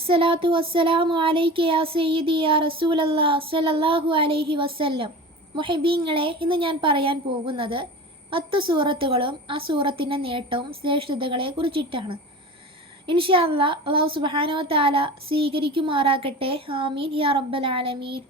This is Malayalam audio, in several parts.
അസ്സലാത്തു വസ്സലാമു അലൈക യാ സയ്യിദി യാ റസൂലല്ലാഹ് സ്വല്ലല്ലാഹു അലൈഹി വസല്ലം. മുഹിബീങ്ങളെ, ഇന്ന് ഞാൻ പറയാൻ പോകുന്നത് 10 സൂറത്തുകളും ആ സൂറത്തിൻ്റെ നേട്ടവും ശ്രേഷ്ഠതകളെ കുറിച്ചിട്ടാണ്. ഇൻഷാ അല്ലാഹ് അല്ലാഹു സുബ്ഹാനഹു വ തആല സ്വീകരിക്കുമാറാകട്ടെ. ആമീൻ യാ റബ്ബൽ ആലമീൻ.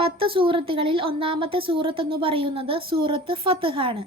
10 സൂറത്തുകളിൽ ഒന്നാമത്തെ സൂറത്ത് എന്ന് പറയുന്നത് സൂറത്ത് ഫത്ഹ് ആണ്.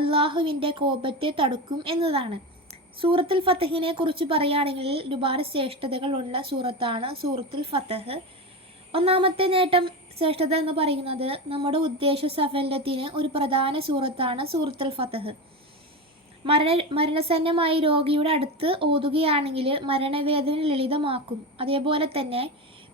അള്ളാഹുവിൻ്റെ കോപത്തെ തടുക്കും എന്നതാണ്. സൂറത്തുൽ ഫത്ഹിനെ കുറിച്ച് പറയുകയാണെങ്കിൽ ഒരുപാട് ശ്രേഷ്ഠതകളുള്ള സൂറത്താണ് സൂറത്തുൽ ഫത്ഹ്. ഒന്നാമത്തെ നേട്ടം, ശ്രേഷ്ഠത എന്ന് പറയുന്നത് നമ്മുടെ ഉദ്ദേശ സഫലത്തിന് ഒരു പ്രധാന സൂറത്താണ് സൂറത്തുൽ ഫത്ഹ്. മരണസന്നമായ രോഗിയുടെ അടുത്ത് ഓതുകയാണെങ്കിൽ മരണവേദന ലളിതമാക്കും. അതേപോലെ തന്നെ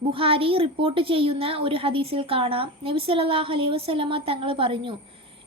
ബുഹാരി റിപ്പോർട്ട് ചെയ്യുന്ന ഒരു ഹദീസിൽ കാണാം, നബി സല്ലല്ലാഹു അലൈഹി വസല്ലമ തങ്ങൾ പറഞ്ഞു,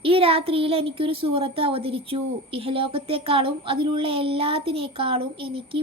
ഈ രാത്രിയിൽ എനിക്കൊരു സൂറത്ത് അവതരിച്ചു. ഇഹലോകത്തെക്കാളും അതിലുള്ള എല്ലാത്തിനേക്കാളും എനിക്ക്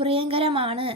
പ്രിയങ്കരമാണ്.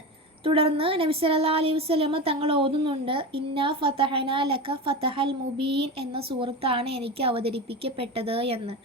തുടർന്ന് നബി സല്ലല്ലാഹു അലൈഹി വസല്ലമ തങ്ങൾ ഓതുന്നുണ്ട്, ഇന്നാ ഫതഹനാ ലക ഫതഹൽ മുബീൻ എന്ന സൂറത്താണ് എനിക്ക് അവതരിപ്പിക്കപ്പെട്ടത് എന്ന്.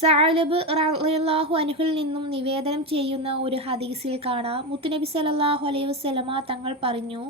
സഅലബ് റളിയല്ലാഹു അൻഹുവിൽ നിന്നും നിവേദനം ചെയ്യുന്ന ഒരു ഹദീസിൽ കാണാം, മുത്തുനബി സല്ലല്ലാഹു അലൈഹി വസല്ലമ തങ്ങൾ പറഞ്ഞു,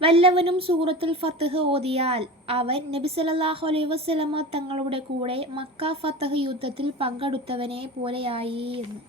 വല്ലവനും സൂറത്തുൽ ഫത്ഹ് ഓതിയാൽ അവൻ നബി സല്ലല്ലാഹു അലൈഹി വസല്ലമ തങ്ങളുടെ കൂടെ മക്ക ഫത്ഹ് യുദ്ധത്തിൽ പങ്കെടുത്തവനെ പോലെയായി എന്ന്.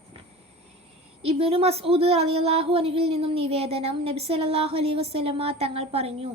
ഇബ്നു മസ്ഊദ് റളിയല്ലാഹു അൻഹുവിൽ നിന്നും നിവേദനം, നബി സല്ലല്ലാഹു അലൈഹി വസല്ലമ തങ്ങൾ പറഞ്ഞു,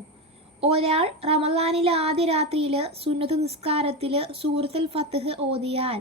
ഒരാൾ റമളാനിലെ ആദ്യ രാത്രിയിൽ സുന്നത്ത് നിസ്കാരത്തിൽ സൂറത്തുൽ ഫത്ഹ് ഓതിയാൽ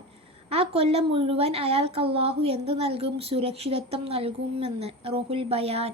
ആ കൊല്ലം മുഴുവൻ അയാൾക്ക് അല്ലാഹു എന്ത് നൽകും? സുരക്ഷിതത്വം നൽകുമെന്ന് റൂഹുൽ ബയാൻ.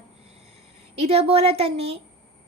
ഇതേപോലെ തന്നെ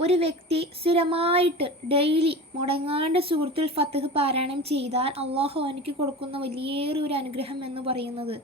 ഒരു വ്യക്തി സ്ഥിരമായിട്ട് ഡെയിലി മുടങ്ങാണ്ട് സൂറത്തുൽ ഫത്ഹ് പാരായണം ചെയ്താൽ അള്ളാഹു അവനിക്ക് കൊടുക്കുന്ന വലിയൊരു അനുഗ്രഹം എന്ന് പറയുന്നത്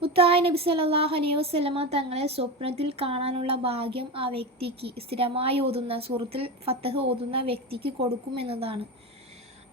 മുത്തായ നബി സല്ലല്ലാഹു അലൈഹി വസല്ലമ തങ്ങളെ സ്വപ്നത്തിൽ കാണാനുള്ള ഭാഗ്യം ആ വ്യക്തിക്ക്, സ്ഥിരമായി ഓതുന്ന സൂറത്തുൽ ഫത്ഹ് ഓതുന്ന വ്യക്തിക്ക് കൊടുക്കുമെന്നതാണ്.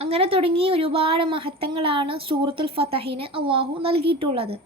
അങ്ങനെ തുടങ്ങി ഒരുപാട് മഹത്വങ്ങളാണ് സൂറത്തുൽ ഫത്ഹിന് അള്ളാഹു നൽകിയിട്ടുള്ളത്.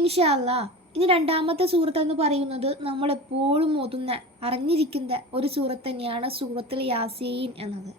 ഇൻഷാ അല്ലാഹ് ഇനി രണ്ടാമത്തെ സൂറത്ത് എന്ന് പറയുന്നത് നമ്മളെപ്പോഴും ഓതുന്ന അറിഞ്ഞിരിക്കുന്ന ഒരു സൂറത്ത് തന്നെയാണ് സൂറത്തുൽ യാസീൻ എന്നത്.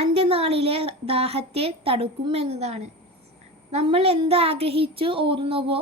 അന്ത്യനാളിലെ ദാഹത്തെ തടുക്കും എന്നതാണ്. നമ്മൾ എന്ത് ആഗ്രഹിച്ച് ഓതുന്നുവോ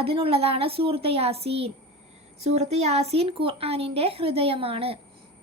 അതിനുള്ളതാണ് സൂറത്ത് യാസീൻ. സൂറത്ത് യാസീൻ ഖുർആനിൻ്റെ ഹൃദയമാണ്.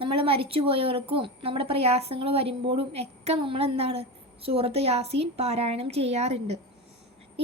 നമ്മൾ മരിച്ചുപോയവർക്കും നമ്മുടെ പ്രയാസങ്ങൾ വരുമ്പോഴും ഒക്കെ നമ്മൾ എന്താണ് സൂറത്ത് യാസീൻ പാരായണം ചെയ്യാറുണ്ട്.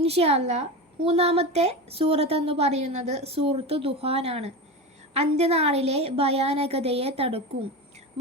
ഇൻഷാ അല്ലാഹ് മൂന്നാമത്തെ സൂറത്ത് എന്ന് പറയുന്നത് സൂറത്ത് ദുഹാനാണ്. അന്ത്യനാളിലെ ഭയാനകതയെ തടുക്കും.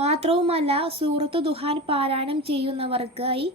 മാത്രവുമല്ല, സൂറത്ത് ദുഹാൻ പാരായണം ചെയ്യുന്നവർക്കായി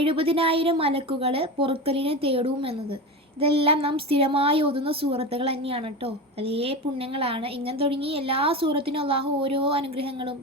70,000 മലക്കുകൾ പൊറുക്കലിനെ തേടും എന്നത്. ഇതെല്ലാം നാം സ്ഥിരമായി ഓതുന്ന സൂറത്തുകൾ തന്നെയാണ് കേട്ടോ. വലിയ പുണ്യങ്ങളാണ്. ഇങ്ങനെ തുടങ്ങി എല്ലാ സൂറത്തിനും അള്ളാഹു ഓരോ അനുഗ്രഹങ്ങളും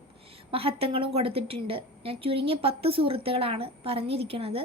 മഹത്വങ്ങളും കൊടുത്തിട്ടുണ്ട്. ഞാൻ ചുരുങ്ങിയ 10 സൂറത്തുകളാണ് പറഞ്ഞിരിക്കുന്നത്.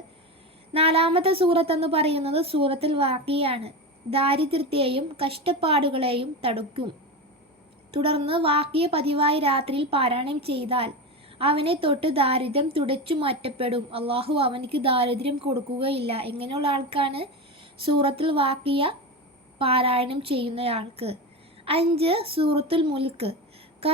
നാലാമത്തെ സൂറത്ത് എന്ന് പറയുന്നത് സൂറത്തുൽ വാഖിയാണ്. ദാരിദ്ര്യത്തെയും കഷ്ടപ്പാടുകളെയും തടുക്കും. തുടർന്ന് വാഖിയ പതിവായി രാത്രിയിൽ പാരായണം ചെയ്താൽ അവനെ തൊട്ട് ദാരിദ്ര്യം തുടച്ചു മാറ്റപ്പെടും. അള്ളാഹു അവനിക്ക് ദാരിദ്ര്യം കൊടുക്കുകയില്ല. എങ്ങനെയുള്ള ആൾക്കാണ്? സൂറത്തുൽ വാഖിയ പാരായണം ചെയ്യുന്നയാൾക്ക്. 5 സൂറത്തുൽ മുൽക്ക്.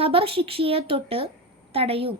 ഖബർ ശിക്ഷയെ തൊട്ട് തടയും.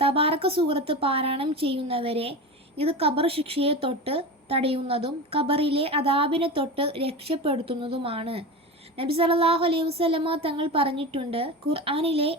തബാറക സൂറത്ത് പാരായണം ചെയ്യുന്നവരെ ഇത് ഖബർ ശിക്ഷയെ തൊട്ട് തടയുന്നതും ഖബറിലെ അദാബിനെ തൊട്ട് രക്ഷപ്പെടുത്തുന്നതുമാണ്. നബി സല്ലല്ലാഹു അലൈഹി വസല്ലമ തങ്ങൾ പറഞ്ഞിട്ടുണ്ട്, ഖുർആനിലെ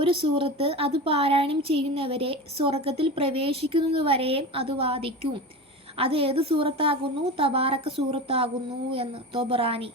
ഒരു സൂറത്ത് അത് പാരായണം ചെയ്യുന്നവരെ സ്വർഗത്തിൽ പ്രവേശിക്കുന്നതുവരെയും അത് വാദിക്കും. അത് ഏത് സൂറത്താകുന്നു? തബാറക സൂറത്താകുന്നു എന്ന് തൊബറാനി.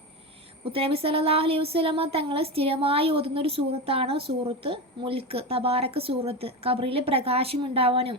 മുത്തനബി സല്ലല്ലാഹു അലൈഹി വസല്ലമ തങ്ങൾ സ്ഥിരമായി ഓതുന്ന ഒരു സൂറത്താണ് സൂറത്ത് മുൽക്ക്, തബാറക സൂറത്ത്. ഖബറിലെ പ്രകാശം ഉണ്ടാവാനും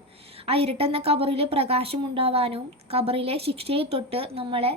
ആ ഇരുട്ടെന്ന ഖബറിലെ പ്രകാശം ഉണ്ടാവാനും ഖബറിലെ ശിക്ഷയെ തൊട്ട് നമ്മളെ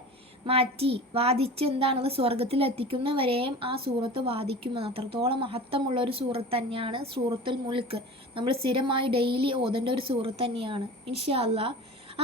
മാറ്റി വാദിച്ച് എന്താണത് സ്വർഗത്തിൽ എത്തിക്കുന്നവരെയും ആ സൂറത്ത് വാദിക്കുമെന്ന്. അത്രത്തോളം മഹത്വമുള്ള ഒരു സൂറത്ത് തന്നെയാണ് സൂറത്തുൽ മുൽക്ക്. നമ്മൾ സ്ഥിരമായി ഡെയിലി ഓതേണ്ട ഒരു സൂറത്ത് തന്നെയാണ്. ഇൻഷാ അല്ലാഹ്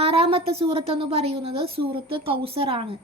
ആറാമത്തെ സൂറത്ത് എന്ന് പറയുന്നത് സൂറത്ത് കൗസറാണ്.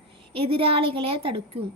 എതിരാളികളെ തടുക്കും.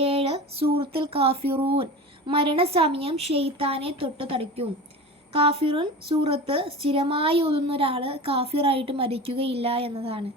7 സൂറത്തുൽ കാഫിറൂൻ. മരണസമയം ഷെയ്ത്താനെ തൊട്ട് തടുക്കും. കാഫിറൂൻ സൂറത്ത് സ്ഥിരമായി ഓതുന്ന ഒരാൾ കാഫിറായിട്ട് മരിക്കുകയില്ല എന്നതാണ്.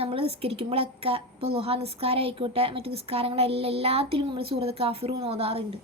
നമ്മൾ നിസ്കരിക്കുമ്പോഴൊക്കെ ഇപ്പോൾ ളുഹാ നിസ്കാരം ആയിക്കോട്ടെ, മറ്റു നിസ്കാരങ്ങളെല്ലാത്തിലും നമ്മൾ സൂറത്ത് കാഫിറൂൻ ഓതാറുണ്ട്.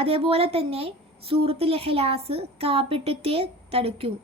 അതേപോലെ തന്നെ സൂറത്തുൽ ഇഖ്ലാസ് കാപട്യത്തെ തടുക്കും.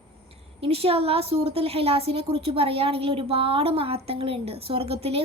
ഇൻഷാ അല്ലാഹ് സൂറത്തുൽ ഇഖ്ലാസിനെ കുറിച്ച് പറയുകയാണെങ്കിൽ ഒരുപാട് മഹത്വങ്ങളുണ്ട്. സ്വർഗത്തിലെ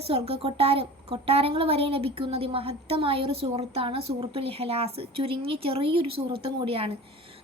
കൊട്ടാരങ്ങൾ വരെ ലഭിക്കുന്ന മഹത്തമായൊരു സൂറത്താണ് സൂറത്തുൽ ഇഖ്ലാസ്. ചുരുങ്ങി ചെറിയൊരു സൂറത്തും കൂടിയാണ്.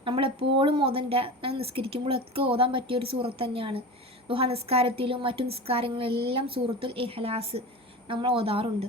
നമ്മളെപ്പോഴും നിസ്കരിക്കുമ്പോഴൊക്കെ ഓതാൻ പറ്റിയൊരു സൂറത്ത് തന്നെയാണ്. ദുഹാ നിസ്കാരത്തിലും മറ്റു നിസ്കാരങ്ങളിലെല്ലാം സൂറത്തുൽ ഇഖ്ലാസ് നമ്മൾ ഓതാറുണ്ട്.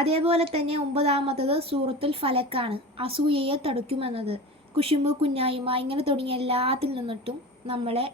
അതേപോലെ തന്നെ 9-ാമത്തത് സൂറത്തുൽ ഫലക്കാണ്. അസൂയയെ തടുക്കുമെന്നത്, കുശുമ്പ്, കുഞ്ഞായ്മ ഇങ്ങനെ തുടങ്ങിയ എല്ലാത്തിൽ നിന്നിട്ടും നമ്മളെ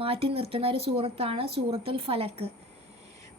മാറ്റി നിർത്തുന്ന ഒരു സൂറത്താണ് സൂറത്തുൽ ഫലക്ക്.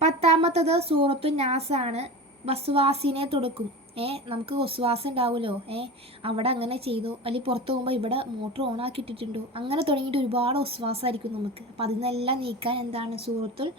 10-ാമത്തത് സൂറത്തുൽ നാസാണ്. വസ്വാസിനെ തൊടുക്കും. നമുക്ക് വസ്വാസം ഉണ്ടാവുമല്ലോ, അവിടെ അങ്ങനെ ചെയ്തു, അല്ലെങ്കിൽ പുറത്ത് പോകുമ്പോൾ ഇവിടെ മോട്ടർ ഓൺ ആക്കിയിട്ടിട്ടുണ്ടോ, അങ്ങനെ തുടങ്ങിയിട്ട് ഒരുപാട് വസ്വാസമായിരിക്കും നമുക്ക്. അപ്പോൾ അതിൽ നിന്നെല്ലാം നീക്കാൻ എന്താണ് സൂറത്തുൽ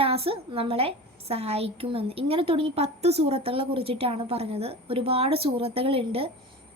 നാസ് നമ്മളെ സഹായിക്കുമെന്ന്. ഇങ്ങനെ തുടങ്ങി 10 സൂറത്തുകളെ കുറിച്ചിട്ടാണ് പറഞ്ഞത്. ഒരുപാട് സൂറത്തുകളുണ്ട്.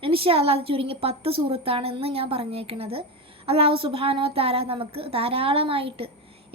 ഇൻഷാ അല്ലാഹ് അത് ചുരുങ്ങി 10 സൂറത്താണ് എന്ന് ഞാൻ പറഞ്ഞേക്കുന്നത്. അല്ലാഹു സുബ്ഹാനഹു വ തആല നമുക്ക് ധാരാളമായിട്ട്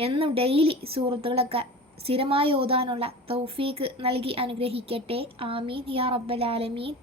എന്നും ഡെയിലി സൂറത്തുകളൊക്കെ സ്ഥിരമായി ഓതാനുള്ള തൗഫീഖ് നൽകി അനുഗ്രഹിക്കട്ടെ. ആമീൻ യാ റബ്ബൽ ആലമീൻ.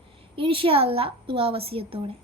ഇൻഷാ അല്ലാഹ് ദുആ വസിയത്തോടെ.